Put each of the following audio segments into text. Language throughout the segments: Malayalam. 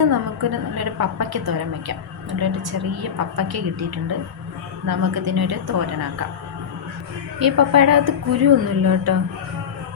നമുക്കൊരു നല്ലൊരു പപ്പയ്ക്ക തോരൻ വയ്ക്കാം. നല്ലൊരു ചെറിയ പപ്പയ്ക്ക കിട്ടിയിട്ടുണ്ട്. നമുക്കിതിനൊരു തോരനാക്കാം. ഈ പപ്പയുടെ അകത്ത് കുരുവൊന്നുമില്ല കേട്ടോ.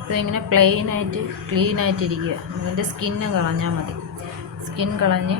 ഇതിങ്ങനെ ക്ലീനായിട്ടിരിക്കുക. അതിൻ്റെ സ്കിന്ന് കളഞ്ഞാൽ മതി. സ്കിൻ കളഞ്ഞ്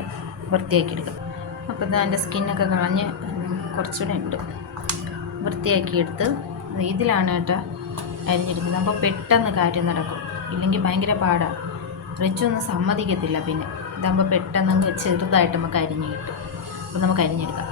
വൃത്തിയാക്കിയെടുക്കാം. അപ്പോൾ ഇത് അതിൻ്റെ സ്കിന്നൊക്കെ കളഞ്ഞ് കുറച്ചുകൂടെ ഉണ്ട് വൃത്തിയാക്കിയെടുത്ത് ഇതിലാണ് കേട്ടോ അരിഞ്ഞെടുക്കുന്നത്. അപ്പോൾ പെട്ടെന്ന് കാര്യം നടക്കും. ഇല്ലെങ്കിൽ ഭയങ്കര പാടാണ്. റിച്ചൊന്നും സമ്മതിക്കത്തില്ല. പിന്നെ ഇതാകുമ്പോൾ പെട്ടെന്ന് ചെറുതായിട്ട് നമുക്ക് അരിഞ്ഞ് കിട്ടും. അപ്പോൾ നമുക്ക് അരിഞ്ഞെടുക്കാം.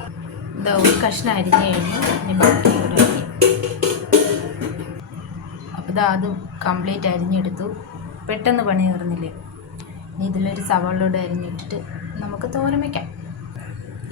ഇതാ ഒരു കഷ്ണം അരിഞ്ഞ് കഴിഞ്ഞ് അപ്പോൾ ഇതാ അത് കംപ്ലീറ്റ് അരിഞ്ഞെടുത്തു. പെട്ടെന്ന് പണി തീർന്നില്ലേ. ഇനി ഇതിലൊരു സവാളയോടെ അരിഞ്ഞിട്ടിട്ട് നമുക്ക് തോരൻ വയ്ക്കാം.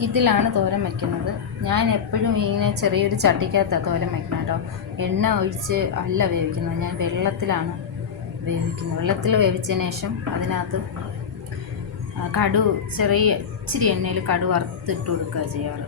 ഇതിലാണ് തോരൻ വയ്ക്കുന്നത്. ഞാൻ എപ്പോഴും ഇങ്ങനെ ചെറിയൊരു ചട്ടിക്കകത്താണ് തോരൻ വയ്ക്കുന്നത് കേട്ടോ. എണ്ണ ഒഴിച്ച് അല്ല വേവിക്കുന്നത്. ഞാൻ വെള്ളത്തിലാണ് വേവിക്കുന്നത്. വെള്ളത്തിൽ വേവിച്ചതിന് ശേഷം അതിനകത്ത് ഇച്ചിരി എണ്ണയിൽ കടു വറുത്തിട്ട് കൊടുക്കുക ചെയ്യാറ്.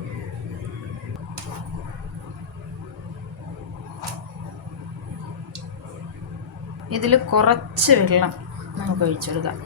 ഇതിൽ കുറച്ച് വെള്ളം നമുക്ക് ഒഴിച്ചു കൊടുക്കാം.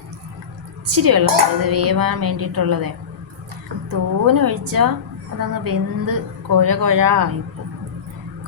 ഇച്ചിരി വെള്ളം, അത് വേവാൻ വേണ്ടിയിട്ടുള്ളതേ. തോനെ ഒഴിച്ചാൽ അതങ്ങ് വെന്ത് കുഴായിപ്പോവും.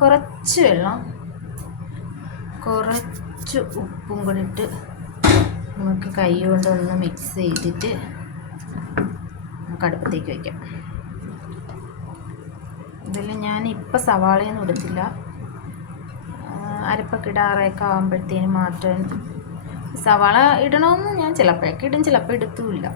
കുറച്ച് വെള്ളം, കുറച്ച് ഉപ്പും കൂടി ഇട്ട് നമുക്ക് കൈ കൊണ്ടൊന്ന് മിക്സ് ചെയ്തിട്ട് നമുക്ക് അടുപ്പത്തേക്ക് വയ്ക്കാം. ഇതിൽ ഞാനിപ്പോൾ സവാളയൊന്നും ഇടത്തില്ല. അരപ്പൊക്കെ ഇടാറൊക്കെ ആകുമ്പോഴത്തേനും മാത്രം സവാള ഇടണമെന്ന് ഞാൻ ചിലപ്പോഴൊക്കെ ഇടും, ചിലപ്പോൾ ഇടത്തുമില്ല.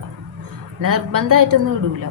നിർബന്ധമായിട്ടൊന്നും ഇടൂല.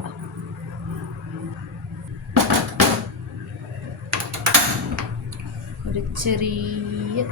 ഒരു ചെറിയ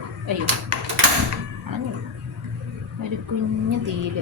ഒരു കുഞ്ഞ് തീയിൽ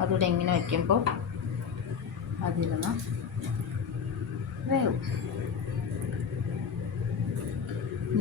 അതുകൂടെ ഇങ്ങനെ വയ്ക്കുമ്പോൾ അതിരുന്ന് വേവും.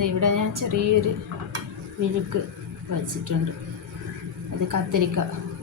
ഇവിടെ ഞാൻ ചെറിയൊരു വിഴുക്ക് വച്ചിട്ടുണ്ട്. അത് കത്തിരിക്ക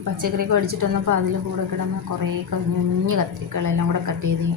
പച്ചക്കറിയൊക്കെ മേടിച്ചിട്ട് വന്നപ്പോൾ അതിൽ കൂടെ കിടന്ന് കുറേ കുഞ്ഞു കത്തിരിക്കകളെല്ലാം കൂടെ കട്ട് ചെയ്ത്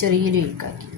ചെറിയൊരു വിഴുക്കാക്കി.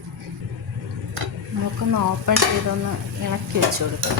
നമുക്കൊന്ന് ഓപ്പൺ ചെയ്തൊന്ന് ഇളക്കി വെച്ച് കൊടുക്കാം.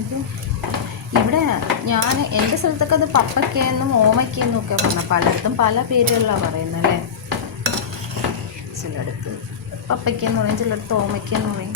ഇത് ഇവിടെ ഞാൻ എൻ്റെ സ്ഥലത്തൊക്കെ അത് പപ്പയ്ക്കെന്നും ഓമയ്ക്കെന്നും ഒക്കെ പറഞ്ഞാൽ പലയിടത്തും പല പേരുകളിലാണ് പറയുന്നത് അല്ലേ. ചിലയിടത്ത് പപ്പയ്ക്കെന്ന് പറയും, ചിലയിടത്ത് ഓമയ്ക്കെന്ന് പറയും,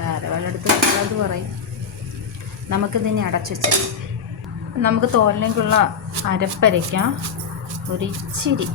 വേറെ പലയിടത്ത് അത് പറയും. നമുക്കിതിനെ അടച്ചു വെച്ച് നമുക്ക് തോരനിലേക്കുള്ള അരപ്പരയ്ക്കാം. ഒരിച്ചിരി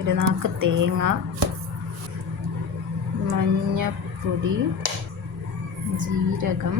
ഒരു നാക്ക് തേങ്ങ, മഞ്ഞപ്പൊടി, ജീരകം,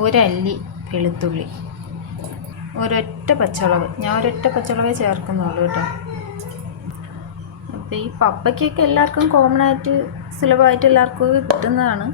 ഒരല്ലി വെളുത്തുള്ളി, ഒരൊറ്റ പച്ചമുളക്. ഞാൻ ഒരൊറ്റ പച്ചമുളകേ ചേർക്കുന്നുള്ളൂ കേട്ടോ. അപ്പോൾ ഈ പപ്പയ്ക്കൊക്കെ എല്ലാവർക്കും കോമൺ ആയിട്ട് സുലഭമായിട്ട് എല്ലാവർക്കും കിട്ടുന്നതാണ്.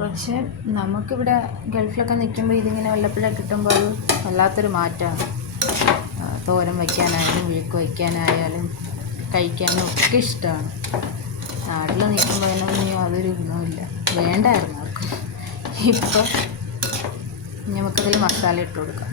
പക്ഷേ നമുക്കിവിടെ ഗൾഫിലൊക്കെ നിൽക്കുമ്പോൾ ഇതിങ്ങനെ വല്ലപ്പോഴൊക്കെ കിട്ടുമ്പോൾ അത് വല്ലാത്തൊരു മാറ്റമാണ്. തോരൻ വയ്ക്കാനായാലും വിഴുക്ക് വയ്ക്കാനായാലും കഴിക്കാനും ഒക്കെ ഇഷ്ടമാണ്. നാട്ടിൽ നിൽക്കുമ്പോൾ അതിനൊന്നും യാതൊരു ഗുണവുമില്ല, വേണ്ടായിരുന്നു ആർക്കും. ഇപ്പോൾ നമുക്കതിൽ മസാല ഇട്ട് കൊടുക്കാം.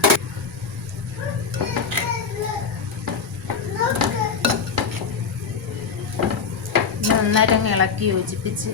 നന്നായിട്ടങ്ങ് ഇളക്കി യോജിപ്പിച്ച്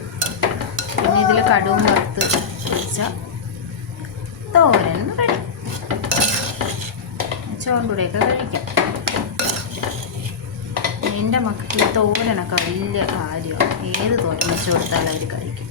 പിന്നെ ഇതിൽ കടുവും വറുത്ത് ഒഴിച്ചാൽ തോരൻ റെഡി. ചോറും കൂടെയൊക്കെ കഴിക്കാം. എൻ്റെ മക്കൾക്ക് തോരനൊക്കെ വലിയ കാര്യമാണ്. ഏത് തോരൻ വെച്ച് കൊടുത്താലും അവർ കഴിക്കും.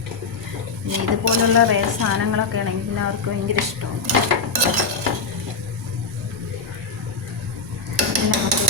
ഇതുപോലുള്ള സാധനങ്ങളൊക്കെ ആണെങ്കിൽ പിന്നെ അവർക്ക് ഭയങ്കര ഇഷ്ടമാണ്. പിന്നെ നമുക്ക്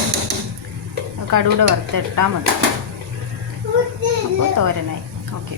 കടുകൂടെ വറുത്തിട്ടാൽ മതി. അപ്പോൾ തോരനായി. ഓക്കെ.